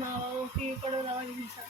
মা বাবা কি করে আমার হিংসা।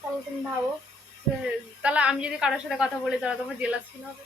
তাহলে তুমি ভাবো, তাহলে আমি যদি কারোর সাথে কথা বলি তাহলে তোমার জেলাস ফিল হবে?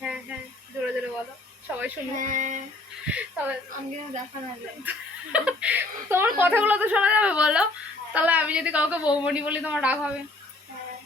হ্যাঁ হ্যাঁ, জোরে জোরে বলো, সবাই শুনবে। হ্যাঁ, তবে আমি কিন্তু দেখা না যায়। তোমার কথাগুলো তো শোনা যাবে, বলো। তাহলে আমি যদি কাউকে বৌমণি বলি তোমার রাগ হবে? হ্যাঁ,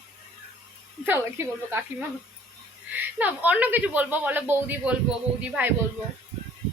তাহলে কি বলবো, কাকিমা? না, অন্য কিছু বলবো, বলে বৌদি বলবো, বৌদি ভাই বলবো,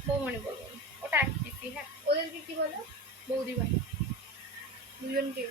বৌমণি বলবো না। ওটা এক পিসি। হ্যাঁ, ওদেরকে কি বলো? বৌদি ভাই। দুজনকে?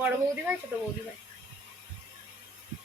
বড় বৌদি ভাই, ছোট বৌদি ভাই,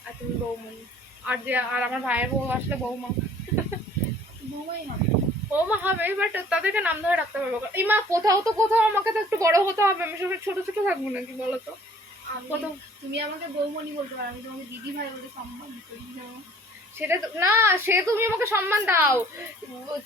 আর তুমি বৌমণি। আর আমার ভাইয়ের বউ আসলে বৌমা। বৌমাই হবে। বৌমা হবে, বাট তাদেরকে নাম ধরে রাখতে পারবো। এই মা, কোথাও তো কোথাও আমাকে তো একটু বড় হতে হবে, আমি সবাই ছোট ছোট থাকবো নাকি বলো তো? কোথাও তুমি আমাকে বৌমণি বলতে পারো, আমি তোমাকে দিদি ভাই বলে সম্মান করি। সেটা না, সে তুমি আমাকে সম্মান দাও,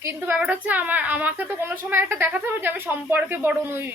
কিন্তু ব্যাপারটা হচ্ছে আমাকে তো কোনো সময় একটা দেখাতে হবে যে আমি সম্পর্কে বড় নই।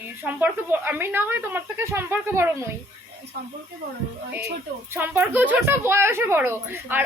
আমি না হয় তোমার থেকে সম্পর্কে বড় নই, সম্পর্কে বড়, ছোট, সম্পর্কেও ছোট, বয়সে বড়। আর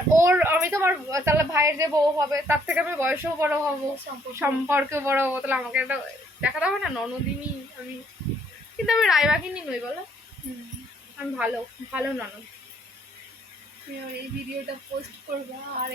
আমি তোমার তাহলে ভাইয়ের যে বউ হবে তার থেকে আমি বয়সেও বড় হবো, সম্পর্কে বড় হবো, তাহলে আমাকে একটা দেখাতে হবে না ননদিনী আমি। কিন্তু আমি রায়বাঘিনী নই, বলো। আমি ভালো ভালো ননদ। তুমি আমার এই ভিডিওটা পোস্ট করবে, আর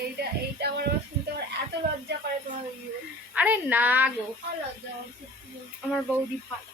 এইটা আমার শুনতে আমার এত লজ্জা করে তোমার ভিডিও। আরে না গো, আর লজ্জা আমার সত্যি বলতে। আমার বৌদি ভালো।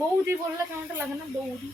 বৌদি বললে কেমনটা লাগে না, বৌদি?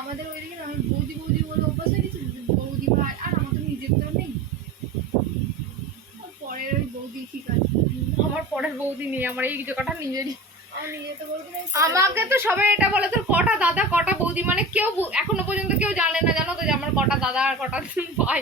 আমাদের ওইদিকে আমি বৌদি বৌদি বলে অভ্যাস হয়ে গেছি, বৌদি ভাই। আর আমার তো নিজের তো নেই, পরের ওই বৌদি ঠিক আছে। আমার পরের বৌদি নেই, আমার এই যে কটা নিজেরই। আমার নিজে তো বলতে নেই। আমাকে তো সবাই এটা বলে, তোর কটা দাদা কটা বৌদি, মানে কেউ এখনো পর্যন্ত কেউ জানে না, জানো তো, যে আমার কটা দাদা আর কটা ভাই,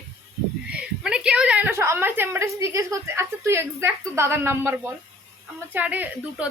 মানে কেউ জানে না। আমার চেম্বারে এসে জিজ্ঞেস করছে, আচ্ছা তুই এক্স্যাক্ট তোর দাদার নাম্বার বল। আমার চারে দুটো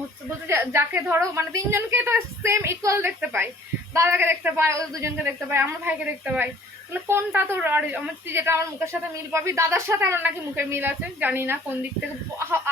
হচ্ছে বলতে, যাকে ধরো মানে তিনজনকে তো সেম ইকুয়াল দেখতে পাই, দাদাকে দেখতে পাই, ওদের দুজনকে দেখতে পাই, আমার ভাইকে দেখতে পাই, তাহলে কোনটা তোর? আর আমার যেটা আমার মুখের সাথে মিল পাবি, দাদার সাথে আমার নাকি মুখের মিল আছে, জানি না কোন দিক থেকে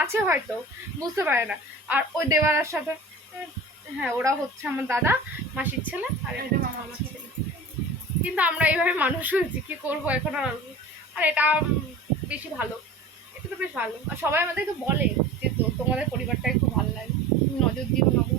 আছে, হয়তো বুঝতে পারে না। আর ওই দেওয়ালার সাথে, হ্যাঁ, ওরা হচ্ছে আমার দাদা মাসির ছেলে, আর এটা আমার ছেলে। কিন্তু আমরা এইভাবে মানুষ হয়েছি, কি করবো এখন। আর এটা বেশি ভালো, এটা তো বেশ ভালো। আর সবাই আমাদেরকে বলে যে তোমাদের পরিবারটাই খুব ভালো লাগে, তুমি নজর দিও না গো।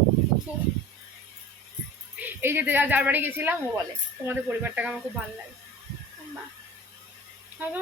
এই যে যার বাড়ি গেছিলাম ও বলে তোমাদের পরিবারটাকে আমার খুব ভালো লাগে।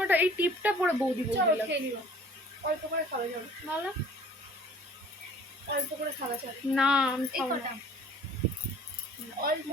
ওটা এই টিপটা পরে বৌদি বলছিল, খেয়ে নিও, অল্প করে খাওয়া যাবে, বলো। অল্প করে খাওয়া যাবে না আমি খাবো না।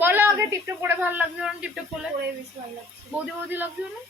বলো আগে, টিপটা পরে ভালো লাগছে না? টিপটা পরে বেশি ভালো লাগছে। বৌদি বৌদি লাগছে না?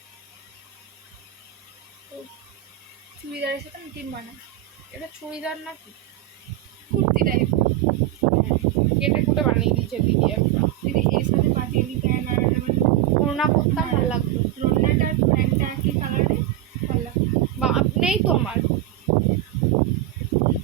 চুড়িদারের সাথে আমি টিপ বানাই। এটা চুড়িদার নাকি কুর্তি টাইপ, কেটে কুটে বানিয়ে দিয়েছে দিদি একটা। দিদি এর সাথে পাটিয়ালি প্যান্ট আর ওড়না পরতাম ভালো লাগতো, রোনাটা আর প্যান্টটা একই কালারে ভালো লাগতো। বা নেই তো আমার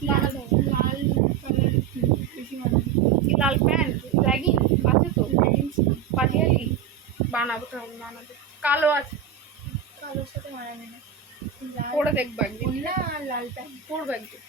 লাল লাল কালার বেশি ভালো লাগে। লাল প্যান্ট লেগিং আছে তো, লেগিংস না, পাটিয়ালি বানাবো, বানাবো। কালো আছে, কালোর সাথে মানাবে না। পরে দেখবো একদিন, ওড়না আর লাল প্যান্ট পরবো একদিন।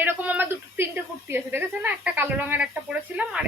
এরকম আমার তিনটে কুর্তি আছে, দেখেছো না? একটা কালো রঙের একটা পরেছিলাম, আর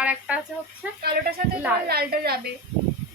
আর একটা আছে হচ্ছে কালোটার সাথে লাল। লালটা যাবে।